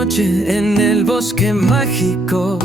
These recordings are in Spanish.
noche en el bosque mágico.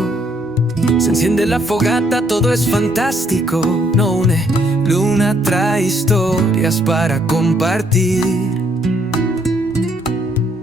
Se enciende la fogata, todo es fantástico. No une luna, trae historias para compartir.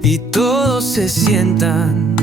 Y todos se sientan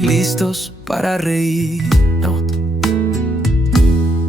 listos para reír. No.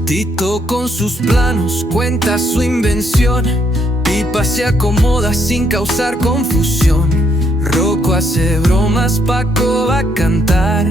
Tito con sus planos cuenta su invención. Pipa se acomoda sin causar confusión. Rocco hace bromas, Paco va a cantar.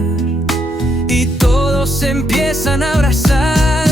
Y todos se empiezan a abrazar.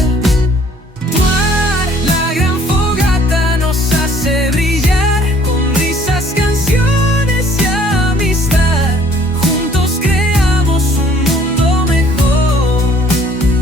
La gran fogata nos hace brillar con risas, canciones y amistad. Juntos creamos un mundo mejor.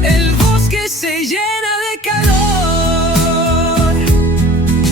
El bosque se llena de calor.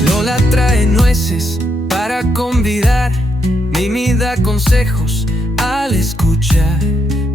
Lola trae nueces para convidar. Mimi da consejos al escuchar.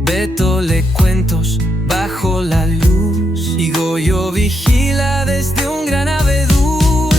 Beto lee cuentos bajo la luz. Y Goyo vigila desde un gran abedul.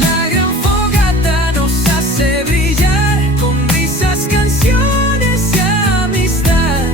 La gran fogata nos hace brillar con risas, canciones y amistad.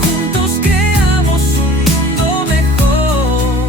Juntos creamos un mundo mejor.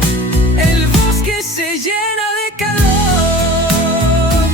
El bosque se llena de calor.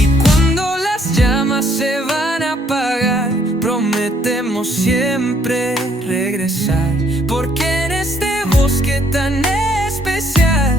Y cuando las llamas se van a apagar, prometemos siempre regresar, porque en este bosque tan especial,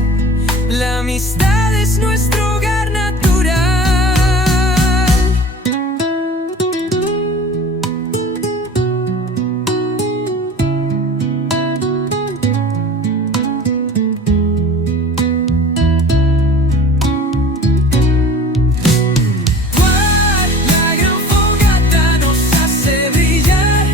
la amistad es nuestro hogar natural.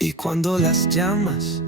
Y cuando las llamas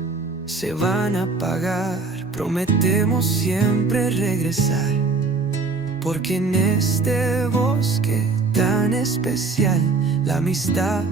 se van a apagar, prometemos siempre regresar, porque en este bosque tan especial, la amistad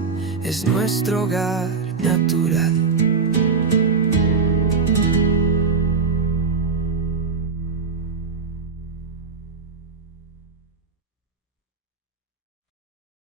es nuestro hogar natural.